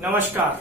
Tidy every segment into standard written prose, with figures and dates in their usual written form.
नमस्कार।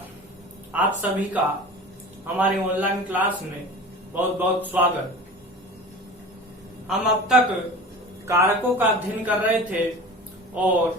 आप सभी का हमारी ऑनलाइन क्लास में बहुत बहुत स्वागत। हम अब तक कारकों का अध्ययन कर रहे थे और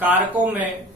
कारकों में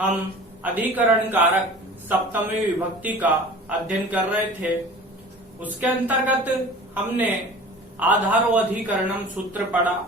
हम अधिकरण कारक सप्तमी विभक्ति का अध्ययन कर रहे थे। उसके अंतर्गत हमने आधारोऽधिकरणम सूत्र पढ़ा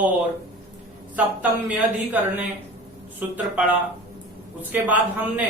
और सप्तम्यधिकरणे सूत्र पढ़ा। उसके बाद हमने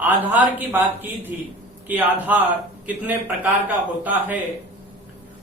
आधार की बात की थी कि आधार कितने प्रकार का होता है।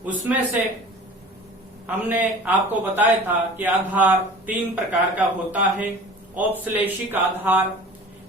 उसमें से हमने आपको बताया था कि आधार 3 प्रकार का होता है, औपश्लेषिक आधार,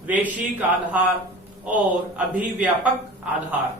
वैश्विक आधार और अभिव्यापक आधार।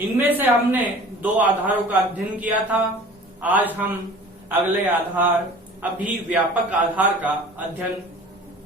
इनमें से हमने 2 आधारों का अध्ययन किया था। आज हम अगले आधार अभिव्यापक आधार का अध्ययन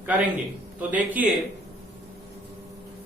करेंगे। तो देखिए,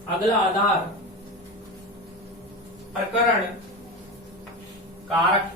अगला आधार प्रकरण कारक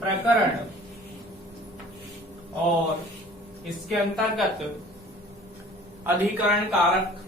प्रकरण और इसके अंतर्गत अधिकरण कारक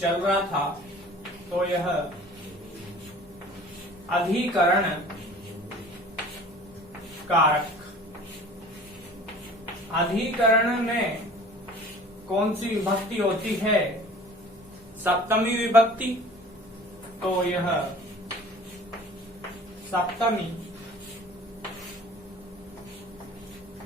चल रहा था। तो यह अधिकरण कारक, अधिकरण में कौन सी विभक्ति होती है? सप्तमी विभक्ति। तो यह सप्तमी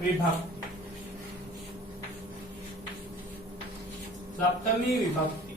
विभक्ति, सप्तमी विभक्ति।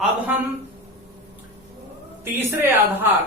अब हम तीसरे आधार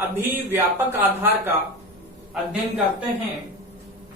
अभिव्यापक आधार का अध्ययन करते हैं।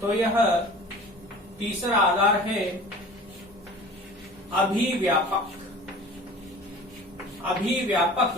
तो यह तीसरा आधार है अभिव्यापक, अभिव्यापक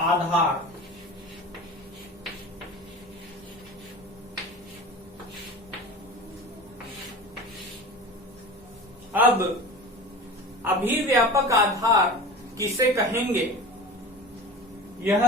आधार। अब अभिव्यापक आधार किसे कहेंगे, यह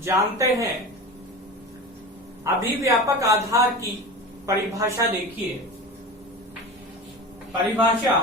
जानते हैं। अभिव्यापक आधार की परिभाषा देखिए। परिभाषा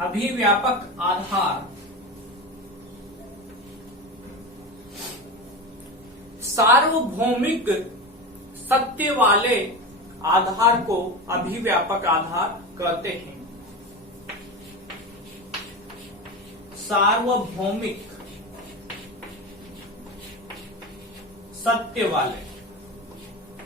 अभिव्यापक आधार सार्वभौमिक सत्य वाले आधार को अभिव्यापक आधार कहते हैं। सार्वभौमिक सत्य वाले,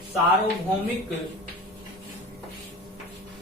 सार्वभौमिक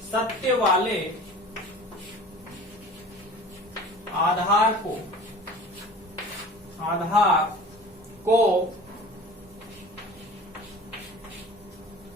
सत्य वाले आधार को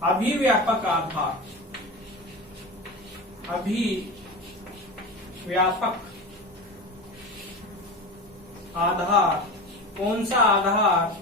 अभिव्यापक आधार, अभिव्यापक आधार, कौन सा आधार?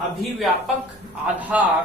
अभिव्यापक आधार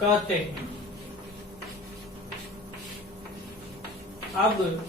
कहते हैं। अब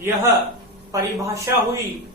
यह परिभाषा हुई,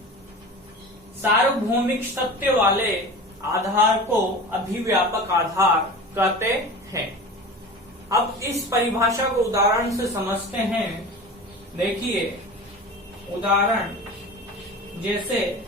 सार्वभौमिक सत्य वाले आधार को अभिव्यापक आधार कहते हैं। अब इस परिभाषा को उदाहरण से समझते हैं। देखिए, उदाहरण जैसे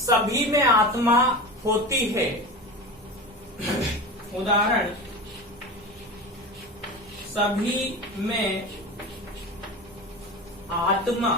सभी में आत्मा होती है। उदाहरण, सभी में आत्मा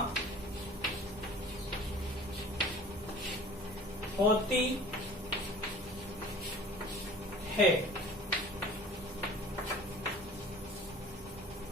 होती है।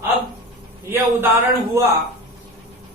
अब यह उदाहरण हुआ।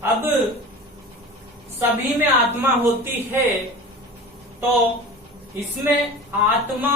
अब सभी में आत्मा होती है, तो इसमें आत्मा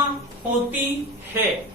होती है।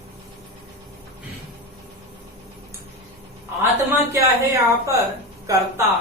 आत्मा क्या है यहाँ पर? कर्ता।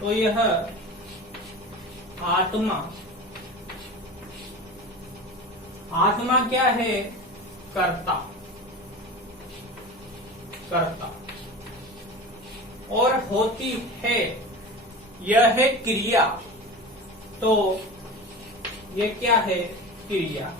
तो यह आत्मा, आत्मा क्या है? कर्ता, कर्ता। और होती है, यह है क्रिया। तो ये क्या है? क्रिया।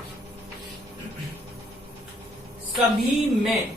सभी में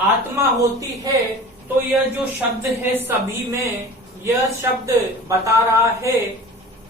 आत्मा होती है, तो यह जो शब्द है सभी में, यह शब्द बता रहा है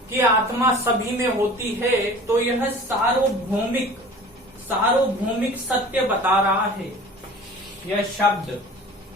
कि आत्मा सभी में होती है। तो यह सार्वभौमिक सत्य बता रहा है यह शब्द।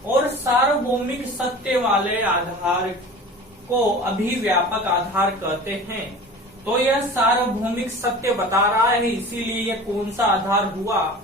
और सार्वभौमिक सत्य वाले आधार को अभिव्यापक आधार कहते हैं। तो यह सार्वभौमिक सत्य बता रहा है, इसीलिए यह कौन सा आधार हुआ?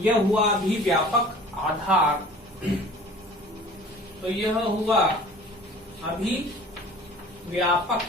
यह हुआ अभिव्यापक आधार। तो यह हुआ अभिव्यापक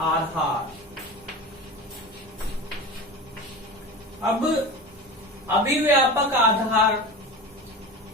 आधार। अब अभिव्यापक आधार,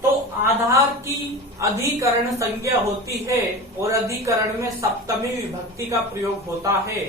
तो आधार की अधिकरण संज्ञा होती है और अधिकरण में सप्तमी विभक्ति का प्रयोग होता है।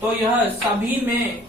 तो यह सभी में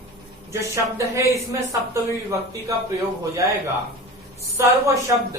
जो शब्द है इसमें सप्तमी विभक्ति का प्रयोग हो जाएगा। सर्व शब्द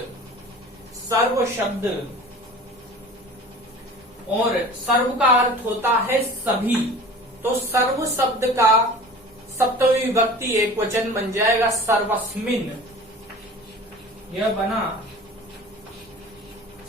और सर्व का अर्थ होता है सभी। तो सर्व शब्द का सप्तमी विभक्ति एक वचन बन जाएगा सर्वस्मिन। यह बना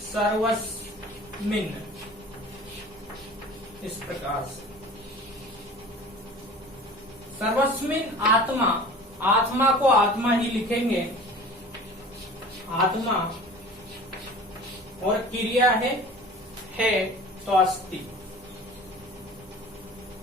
सर्वस्मिन, इस प्रकार से। सर्वस्मिन आत्मा, आत्मा को आत्मा ही लिखेंगे, आत्मा। और क्रिया है तो अस्ति।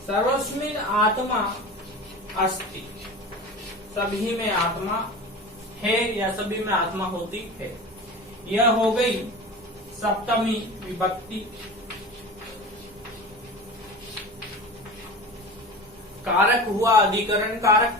सर्वस्मिन आत्मा अस्ति, सभी में आत्मा है या सभी में आत्मा होती है। यह हो गई सप्तमी विभक्ति। कारक हुआ अधिकरण कारक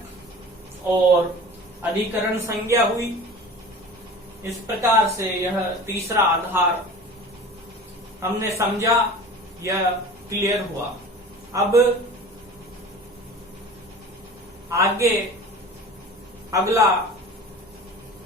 और अधिकरण संज्ञा हुई। इस प्रकार से यह तीसरा आधार हमने समझा, यह क्लियर हुआ। अब आगे अगला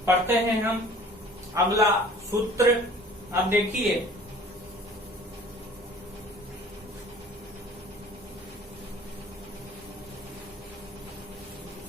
पढ़ते हैं हम, अगला सूत्र। अब देखिए,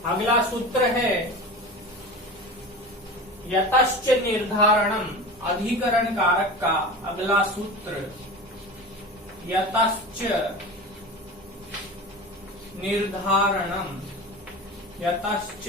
अगला सूत्र है यतश्च निर्धारणम। अधिकरण कारक का अगला सूत्र यतश्च निर्धारणम, यतश्च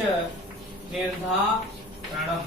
निर्धारणम,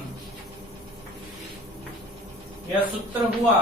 यह सूत्र हुआ।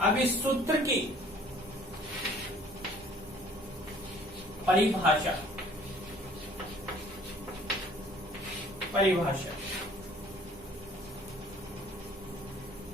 अब इस सूत्र की परिभाषा,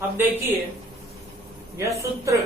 अब देखिए यह सूत्र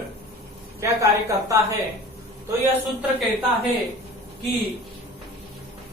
क्या कार्य करता है। तो यह सूत्र कहता है कि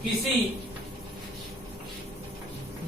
किसी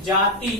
जाति,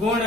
गुण,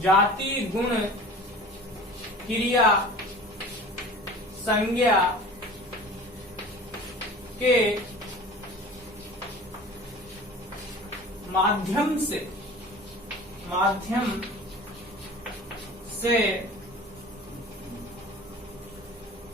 जाति, गुण, क्रिया, संज्ञा के माध्यम से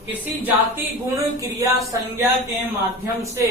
किसी जाति, गुण, क्रिया, संज्ञा के माध्यम से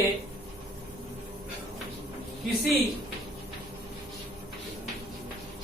किसी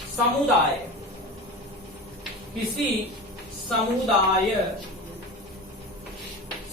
समुदाय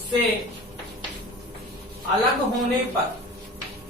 से अलग होने पर,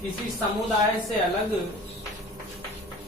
किसी समुदाय से अलग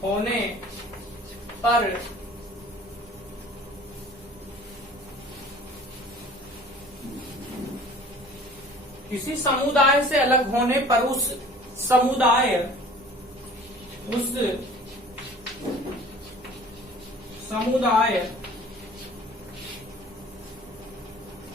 होने पर किसी समुदाय से अलग होने पर उस समुदाय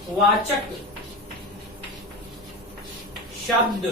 वाचक शब्द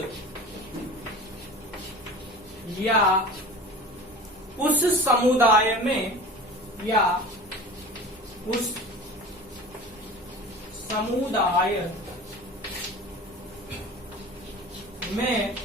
या उस समुदाय में या उस समुदाय में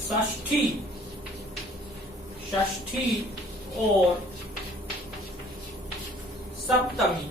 षष्ठी और सप्तमी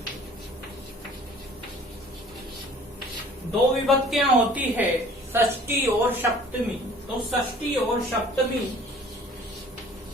दो विभक्तियां होती है, षष्ठी और सप्तमी। तो षष्ठी और सप्तमी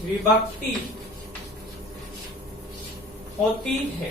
विभक्ति होती है।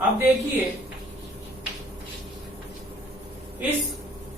अब देखिए, इस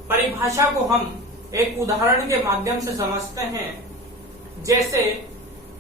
परिभाषा को हम एक उदाहरण के माध्यम से समझते हैं। जैसे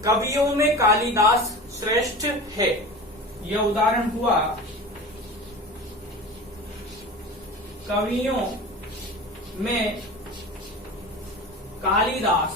कवियों में कालिदास श्रेष्ठ है, यह उदाहरण हुआ। कवियों में कालिदास,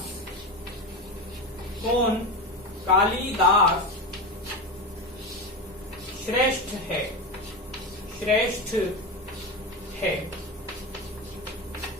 कौन? कालिदास श्रेष्ठ है।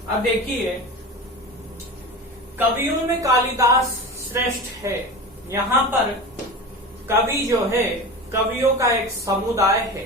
अब देखिए, कवियों में कालिदास श्रेष्ठ है। यहाँ पर कवि जो है, कवियों का एक समुदाय है।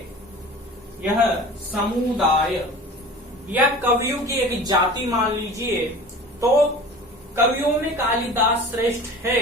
यह समुदाय या कवियों की एक जाति मान लीजिए। तो कवियों में कालिदास श्रेष्ठ है।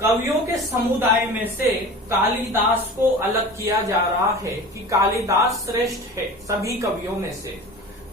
कवियों के समुदाय में से कालिदास को अलग किया जा रहा है कि कालिदास श्रेष्ठ है सभी कवियों में से।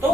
तो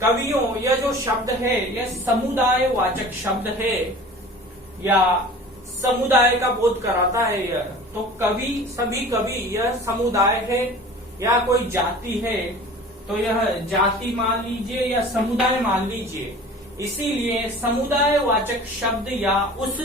कवियों, यह जो शब्द है यह समुदाय वाचक शब्द है या समुदाय का बोध कराता है यह। तो कवि, सभी कवि, यह समुदाय है या कोई जाति है, तो यह जाति मान लीजिए या समुदाय मान लीजिए। इसीलिए समुदाय वाचक शब्द या उस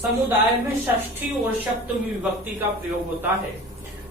समुदाय में षष्ठी और सप्तमी विभक्ति का प्रयोग होता है।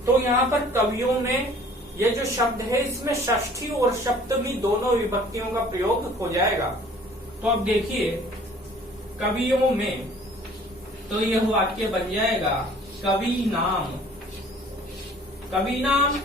तो यहाँ पर कवियों में यह जो शब्द है इसमें षष्ठी और सप्तमी दोनों विभक्तियों का प्रयोग हो जाएगा। तो अब देखिए, कवियों में, तो यह वाक्य बन जाएगा कवि नाम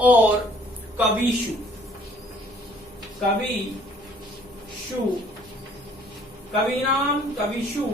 और कविशु। कवि नाम कविशु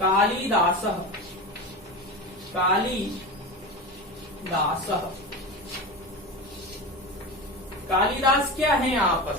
कालिदासः। कालिदास क्या है? यहाँ पर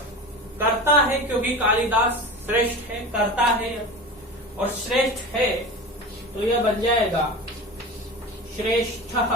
कर्ता है, क्योंकि कालिदास श्रेष्ठ है, कर्ता है और श्रेष्ठ है, तो यह बन जाएगा श्रेष्ठः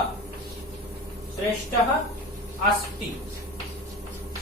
अस्ति।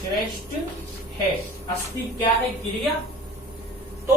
श्रेष्ठ है, अस्ति क्या है? क्रिया। तो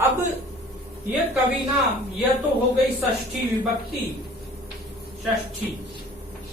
अब यह कवि नाम, यह तो हो गई षष्ठी विभक्ति, षष्ठी,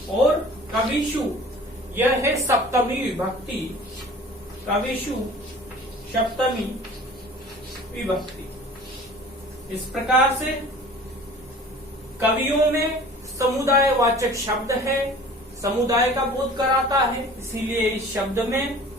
और कविशु यह है सप्तमी विभक्ति, कविशु सप्तमी विभक्ति। इस प्रकार से कवियों में समुदाय वाचक शब्द है, समुदाय का बोध कराता है, इसीलिए इस शब्द में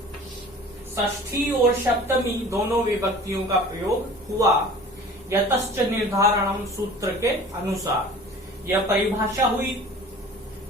षष्ठी और सप्तमी दोनों विभक्तियों का प्रयोग हुआ। यतश्च निर्धारणम सूत्र के अनुसार यह परिभाषा हुई।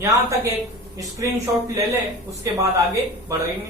यहाँ तक एक स्क्रीनशॉट ले ले, उसके बाद आगे बढ़ेंगे।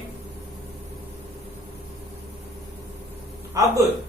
अब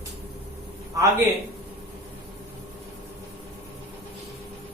आगे,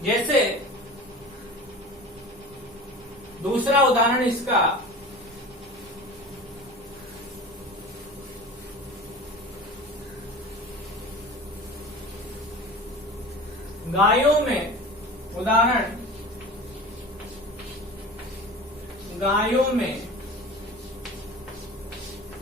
जैसे दूसरा उदाहरण इसका, गायों में, उदाहरण,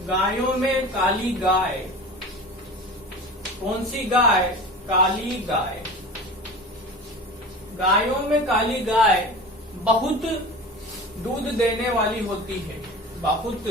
गायों में काली गाय। कौन सी गाय? काली गाय। गायों में काली गाय बहुत दूध देने वाली होती है, बहुत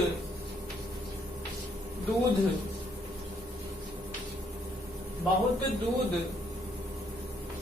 दूध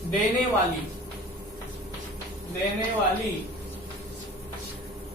देने वाली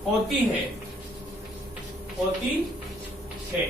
होती है।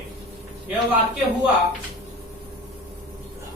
यह वाक्य हुआ।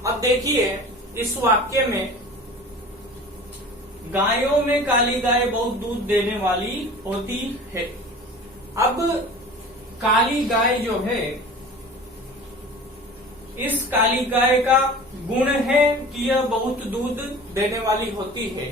अब देखिए, इस वाक्य में गायों में काली गाय बहुत दूध देने वाली होती है। अब काली गाय जो है, इस काली गाय का गुण है कि यह बहुत दूध देने वाली होती है।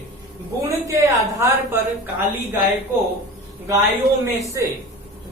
गुण के आधार पर काली गाय को गायों में से,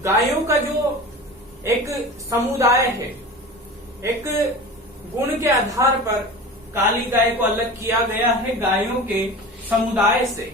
गायों का जो एक समुदाय है, एक गुण के आधार पर काली गाय को अलग किया गया है गायों के समुदाय से।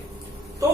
तो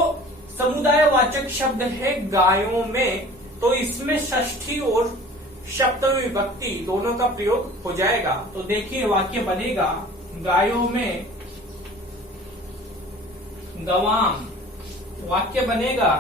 समुदायवाचक शब्द है गायों में, तो इसमें षष्ठी और सप्तमी विभक्ति दोनों का प्रयोग हो जाएगा। तो देखिए वाक्य बनेगा गायों में गवाम। वाक्य बनेगा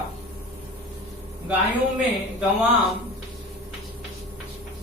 गायों में गवाम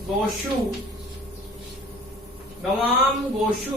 गोशु, गवाम गोशु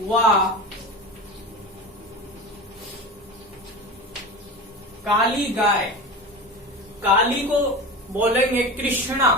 व काली गाय। काली को बोलेंगे कृष्णा,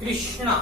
कृष्णा।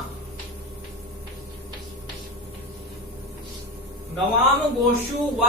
गवाम गोशु व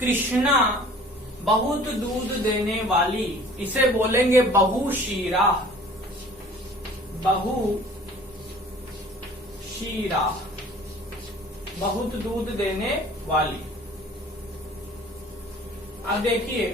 कृष्णा बहुत दूध देने वाली, इसे बोलेंगे बहुशीरा, बहुशीरा, बहुत दूध देने वाली। अब देखिए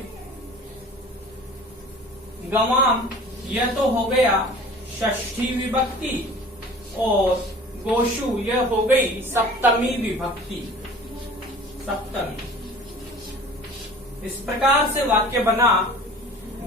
गवाम, यह तो हो गया षष्ठी विभक्ति, और गोशु यह हो गई सप्तमी विभक्ति, सप्तमी। इस प्रकार से वाक्य बना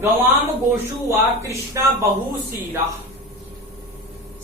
गवाम गोशु व कृष्णा बहुशीरा।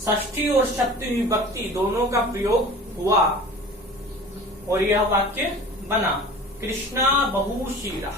षष्ठी और सप्तमी विभक्ति दोनों का प्रयोग हुआ और यह वाक्य बना कृष्णा बहुशीरा।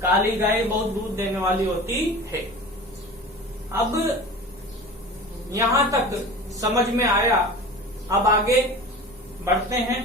काली गाय बहुत दूध देने वाली होती है। अब यहां तक समझ में आया। अब आगे बढ़ते हैं।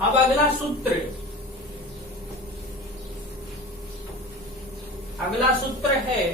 अब अगला सूत्र, अगला सूत्र है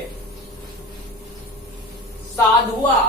साधुआ,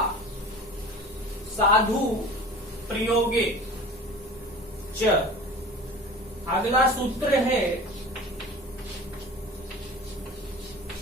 साधु प्रयोगे च। अगला सूत्र है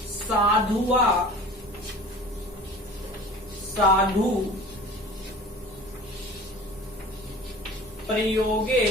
साधुआ, साधु प्रयोगे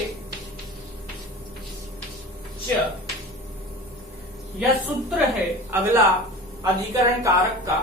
च। यह सूत्र है अगला अधिकरण कारक का।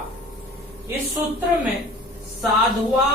इस सूत्र में साधुआ,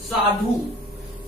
साधु,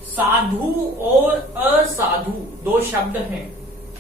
साधु और असाधु दो शब्द हैं।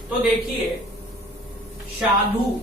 तो देखिए साधु,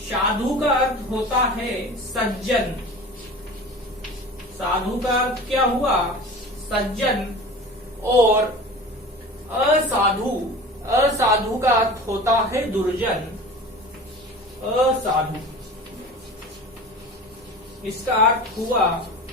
साधु का अर्थ होता है सज्जन। साधु का अर्थ क्या हुआ? सज्जन। और असाधु, असाधु का अर्थ होता है दुर्जन। असाधु, इसका अर्थ हुआ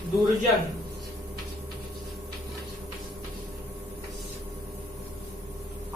दुर्जन।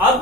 अब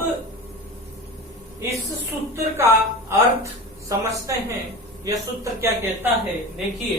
इस सूत्र का अर्थ समझते हैं। यह सूत्र क्या कहता है, देखिए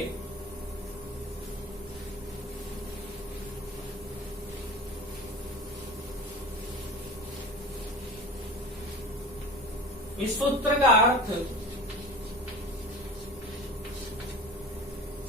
इस सूत्र का अर्थ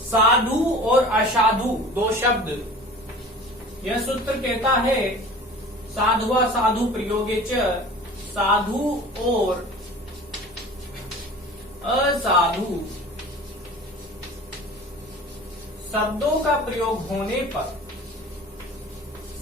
साधु और असाधु दो शब्द। यह सूत्र कहता है साधुआ साधु प्रयोगे च, साधु और असाधु शब्दों का प्रयोग होने पर,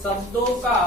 शब्दों का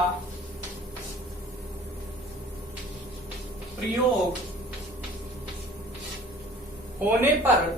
प्रयोग होने पर,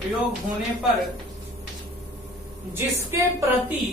प्रयोग होने पर जिसके प्रति,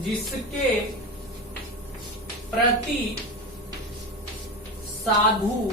जिसके प्रति साधु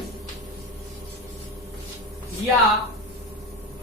या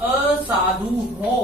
असाधु हो,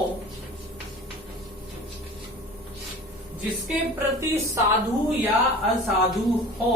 जिसके प्रति साधु या असाधु हो,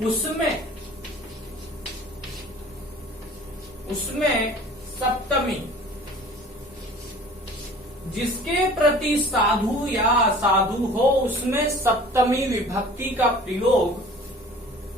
उसमें जिसके प्रति साधु या असाधु हो उसमें सप्तमी विभक्ति का प्रयोग,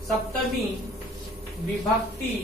सप्तमी विभक्ति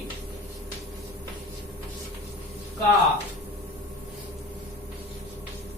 का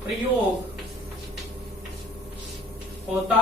प्रयोग होता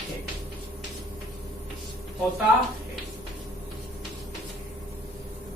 है, होता है।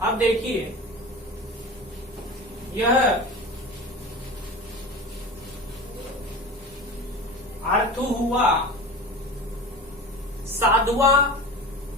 अब देखिए यह अर्थ हुआ साधुआ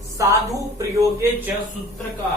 साधु प्रयोगे च सूत्र का।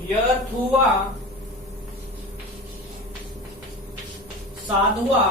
यह अर्थ हुआ साधुआ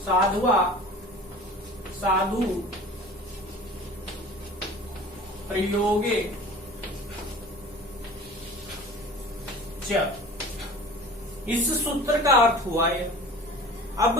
साधुआ साधु प्रयोगे च, इस सूत्र का अर्थ हुआ है। अब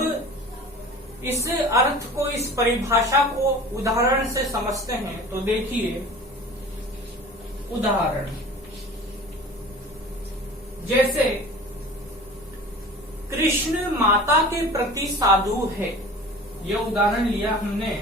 इस अर्थ को, इस परिभाषा को उदाहरण से समझते हैं। तो देखिए उदाहरण, जैसे कृष्ण माता के प्रति साधु है, यह उदाहरण लिया हमने।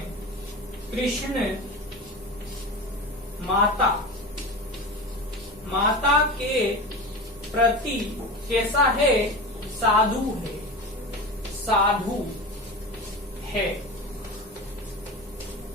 कृष्ण माता, माता के प्रति कैसा है? साधु है, साधु है।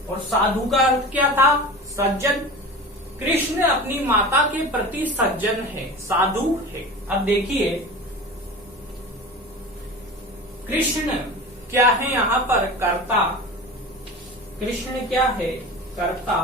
और साधु का अर्थ क्या था? सज्जन। कृष्ण अपनी माता के प्रति सज्जन है, साधु है। अब देखिए कृष्ण क्या है यहां पर? कर्ता। कृष्ण क्या है? कर्ता।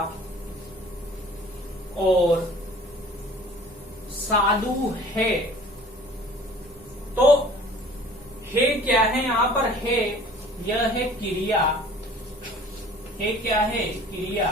और साधु है, तो है क्या है यहां पर? है, यह है क्रिया। है क्या है? क्रिया।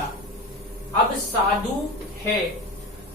अब साधु है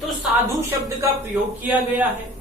तो साधु शब्द का प्रयोग किया गया है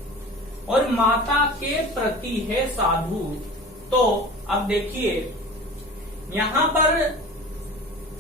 और माता के प्रति है साधु। तो अब देखिए यहां पर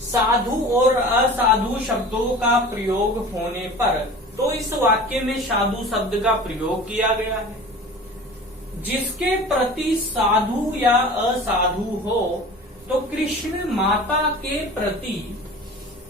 साधु और असाधु शब्दों का प्रयोग होने पर तो इस वाक्य में साधु शब्द का प्रयोग किया गया है। जिसके प्रति साधु या असाधु हो, तो कृष्ण माता के प्रति,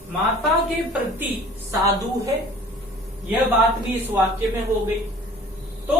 माता के प्रति साधु है, यह बात भी इस वाक्य में हो गई। तो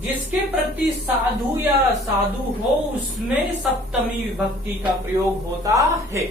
जिसके प्रति साधु या असाधु हो उसमें सप्तमी विभक्ति का प्रयोग होता है।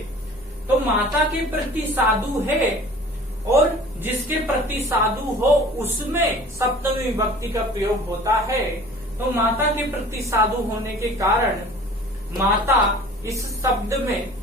तो माता के प्रति साधु है और जिसके प्रति साधु हो उसमें सप्तमी विभक्ति का प्रयोग होता है। तो माता के प्रति साधु होने के कारण माता इस शब्द में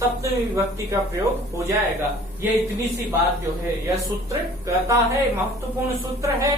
सप्तमी विभक्ति का प्रयोग हो जाएगा। यह इतनी सी बात जो है यह सूत्र कहता है, महत्वपूर्ण सूत्र है।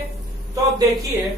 तो अब देखिए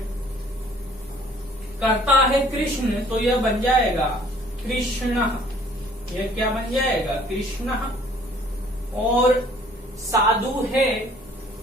करता है कृष्ण, तो यह बन जाएगा कृष्ण। यह क्या बन जाएगा? कृष्ण। और साधु है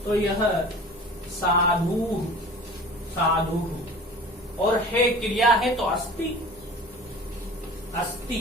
तो यह साधु, साधु। और है क्रिया है तो अस्ति, अस्ति।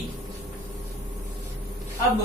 अब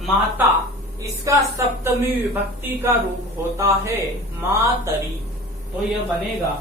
माता, इसका सप्तमी विभक्ति का रूप होता है मातरी, तो यह बनेगा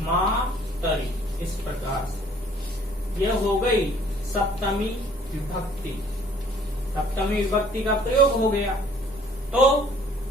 मातरी। इस प्रकार से यह हो गई सप्तमी विभक्ति, सप्तमी विभक्ति का प्रयोग हो गया। तो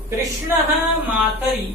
कृष्ण मातरी,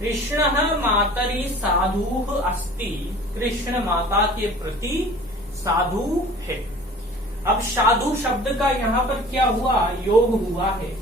कृष्ण मातरी साधु अस्ति, कृष्ण माता के प्रति साधु है। अब साधु शब्द का यहाँ पर क्या हुआ? योग हुआ है।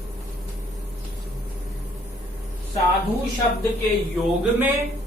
साधु शब्द के योग में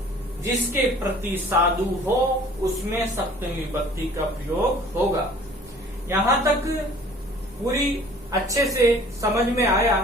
जिसके प्रति साधु हो उसमें सप्तमी विभक्ति का प्रयोग होगा। यहाँ तक पूरी अच्छे से समझ में आया।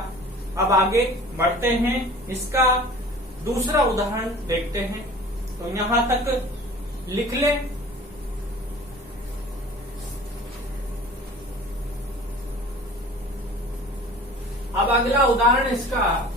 अब आगे बढ़ते हैं, इसका दूसरा उदाहरण देखते हैं। तो यहाँ तक लिख लें। अब अगला उदाहरण इसका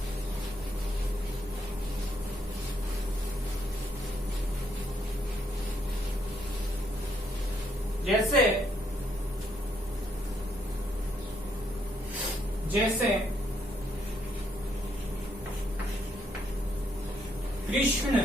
जैसे कृष्ण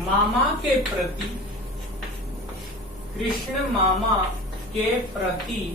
मामा के प्रति, कृष्ण मामा के प्रति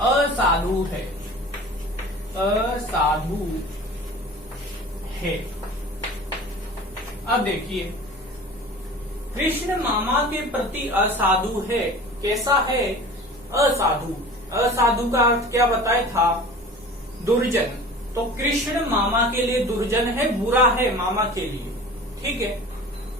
असाधु है, असाधु है। अब देखिए, कृष्ण मामा के प्रति असाधु है, कैसा है? असाधु। असाधु का अर्थ क्या बताया था? दुर्जन। तो कृष्ण मामा के लिए दुर्जन है, बुरा है मामा के लिए, ठीक है,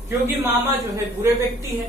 क्योंकि मामा जो है बुरे व्यक्ति है।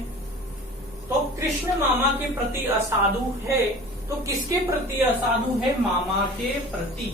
तो कृष्ण मामा के प्रति असाधु है, तो किसके प्रति असाधु है? मामा के प्रति।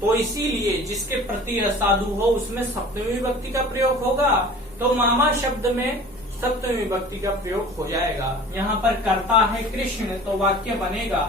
तो इसीलिए जिसके प्रति असाधु हो उसमें सप्तमी विभक्ति का प्रयोग होगा, तो मामा शब्द में सप्तमी विभक्ति का प्रयोग हो जाएगा। यहाँ पर कर्ता है कृष्ण, तो वाक्य बनेगा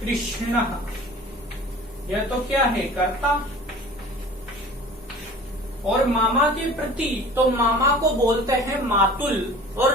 कृष्ण। यह तो क्या है? कर्ता। और मामा के प्रति, तो मामा को बोलते हैं मातुल, और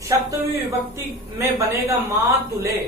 सप्तमी विभक्ति में बनेगा मातुले,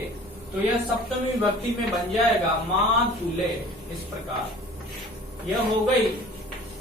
तो यह सप्तमी विभक्ति में बन जाएगा मातुले। इस प्रकार यह हो गई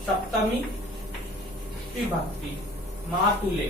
सप्तमी विभक्ति, मातुले।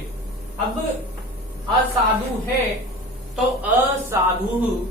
अब असाधु है, तो असाधु,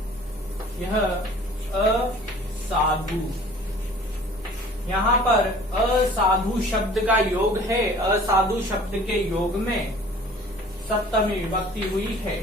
यह असाधु, यहाँ पर असाधु शब्द का योग है, असाधु शब्द के योग में सप्तमी विभक्ति हुई है,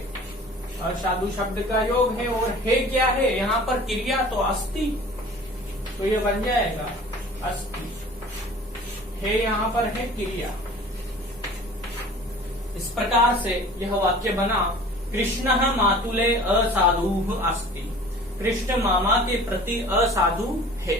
असाधु शब्द का योग है। और है क्या है? यहाँ पर क्रिया तो अस्ति, तो ये बन जाएगा अस्ति है, यहाँ पर है क्रिया। इस प्रकार से यह वाक्य बना कृष्ण मातुले असाधु अस्ति, कृष्ण मामा के प्रति असाधु है।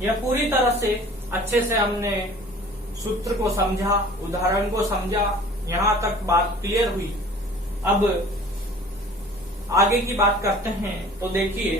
यह पूरी तरह से अच्छे से हमने सूत्र को समझा, उदाहरण को समझा, यहाँ तक बात क्लियर हुई। अब आगे की बात करते हैं। तो देखिए,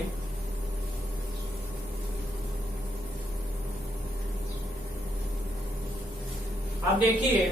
अब देखिए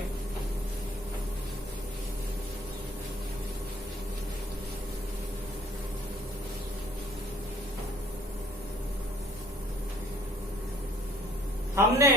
हमने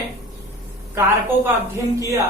कारकों का अध्ययन किया,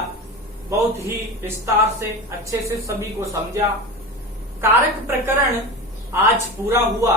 बहुत ही विस्तार से अच्छे से सभी को समझा। कारक प्रकरण आज पूरा हुआ।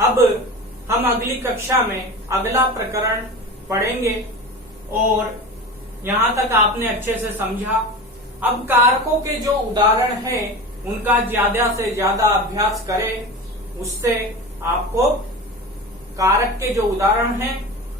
अब हम अगली कक्षा में अगला प्रकरण पढ़ेंगे और यहाँ तक आपने अच्छे से समझा। अब कारकों के जो उदाहरण हैं उनका ज्यादा से ज्यादा अभ्यास करें, उससे आपको कारक के जो उदाहरण हैं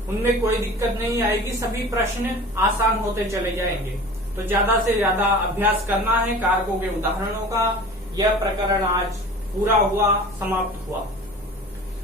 उनमें कोई दिक्कत नहीं आएगी, सभी प्रश्न आसान होते चले जाएंगे। तो ज्यादा से ज्यादा अभ्यास करना है कारकों के उदाहरणों का। यह प्रकरण आज पूरा हुआ, समाप्त हुआ।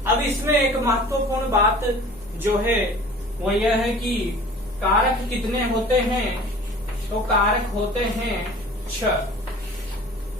अब इसमें एक महत्वपूर्ण बात जो है वो यह है कि कारक कितने होते हैं? तो कारक होते हैं 6।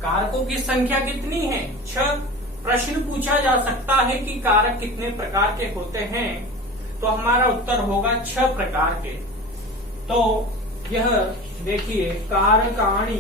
कारकों की संख्या कितनी है? 6। प्रश्न पूछा जा सकता है कि कारक कितने प्रकार के होते हैं, तो हमारा उत्तर होगा 6 प्रकार के। तो यह देखिए, कारकाणि,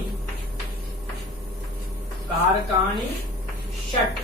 कारकाणि षट्,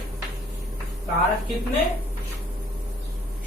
कारक कितने?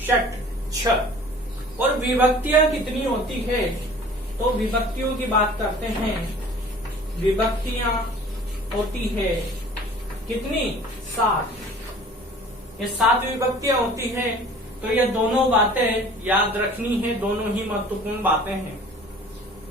षट्, 6। और विभक्तियां कितनी होती है? तो विभक्तियों की बात करते हैं। विभक्तियां होती है कितनी? 7। ये 7 विभक्तियां होती है। तो ये दोनों बातें याद रखनी है, दोनों ही महत्वपूर्ण बातें हैं।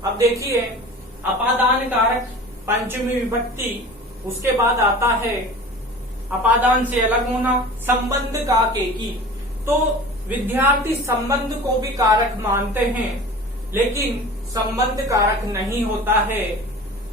अब देखिए, अपादान कारक पंचमी विभक्ति, उसके बाद आता है अपादान से अलग होना, संबंध का केकी। तो विद्यार्थी संबंध को भी कारक मानते हैं, लेकिन संबंध कारक नहीं होता है,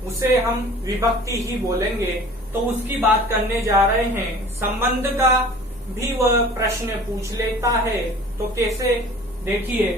उसे हम विभक्ति ही बोलेंगे। तो उसकी बात करने जा रहे हैं। संबंध का भी वह प्रश्न पूछ लेता है, तो कैसे? देखिए,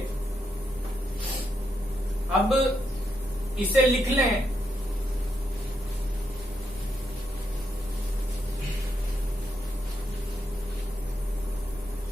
अब इसे लिख लें।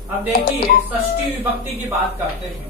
अब देखिए, षष्ठी विभक्ति की बात करते हैं।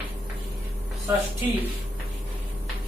षष्ठी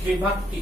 विभक्ति,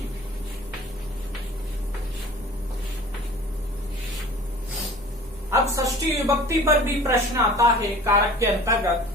अब षष्ठी विभक्ति पर भी प्रश्न आता है कारक के अंतर्गत।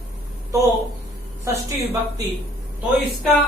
तो षष्ठी विभक्ति, तो इसका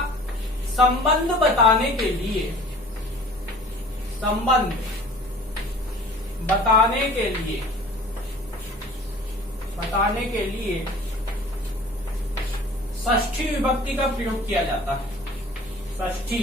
संबंध बताने के लिए षष्ठी विभक्ति का प्रयोग किया जाता है। षष्ठी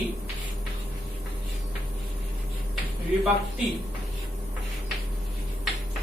विभक्ति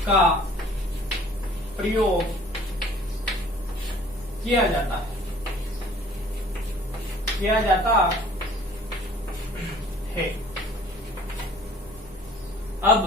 का प्रयोग किया जाता है। अब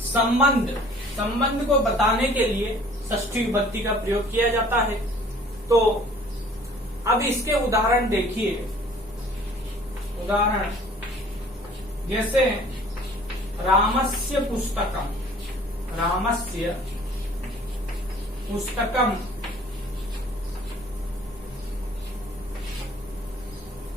संबंध को बताने के लिए षष्ठी विभक्ति का प्रयोग किया जाता है। तो अब इसके उदाहरण देखिए। उदाहरण जैसे रामस्य पुस्तकम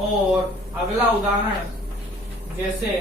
और अगला उदाहरण जैसे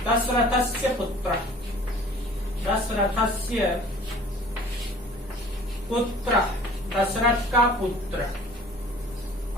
दशरथस्य पुत्र, दशरथ का पुत्र।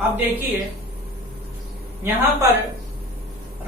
अब देखिए यहाँ पर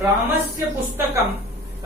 रामस्य पुस्तकम,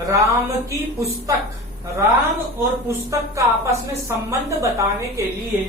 राम की पुस्तक, राम और पुस्तक का आपस में संबंध बताने के लिए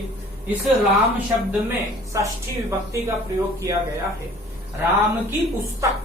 इस राम शब्द में षष्ठी विभक्ति का प्रयोग किया गया है। राम की पुस्तक।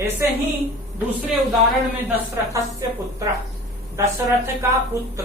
ऐसे ही दूसरे उदाहरण में दशरथस्य पुत्र, दशरथ का पुत्र।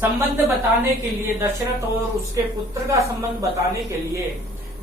संबंध बताने के लिए, दशरथ और उसके पुत्र का संबंध बताने के लिए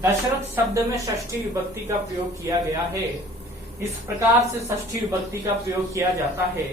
दशरथ शब्द में षष्ठी विभक्ति का प्रयोग किया गया है। इस प्रकार से षष्ठी विभक्ति का प्रयोग किया जाता है।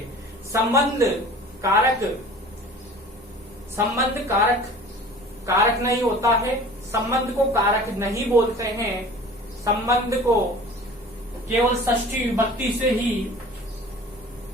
संबंध कारक नहीं होता है। संबंध को कारक नहीं बोलते हैं। संबंध को केवल षष्ठी विभक्ति से ही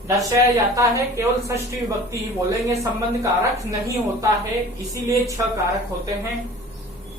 दर्शाया जाता है। केवल षष्ठी विभक्ति ही बोलेंगे, संबंध कारक नहीं होता है। इसीलिए 6 कारक होते हैं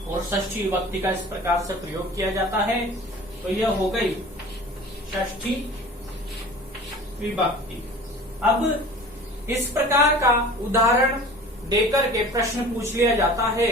और षष्ठी विभक्ति का इस प्रकार से प्रयोग किया जाता है। तो यह हो गई षष्ठी विभक्ति। अब इस प्रकार का उदाहरण देकर के प्रश्न पूछ लिया जाता है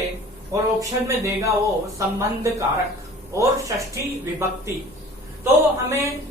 और ऑप्शन में देगा वो संबंध कारक और षष्ठी विभक्ति। तो हमें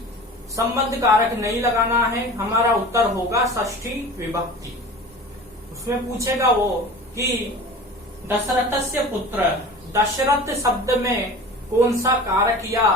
संबंध कारक नहीं लगाना है, हमारा उत्तर होगा षष्ठी विभक्ति। उसमें पूछेगा वो कि दशरथस्य पुत्र, दशरथ शब्द में कौन सा कारक या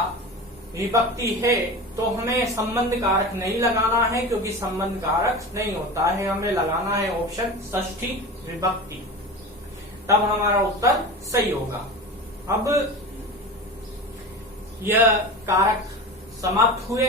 विभक्ति है, तो हमें संबंध कारक नहीं लगाना है क्योंकि संबंध कारक नहीं होता है। हमें लगाना है ऑप्शन षष्ठी विभक्ति, तब हमारा उत्तर सही होगा। अब यह कारक समाप्त हुए।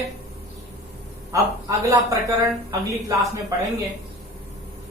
अब अगला प्रकरण अगली क्लास में पढ़ेंगे।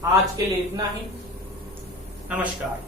आज के लिए इतना ही। नमस्कार।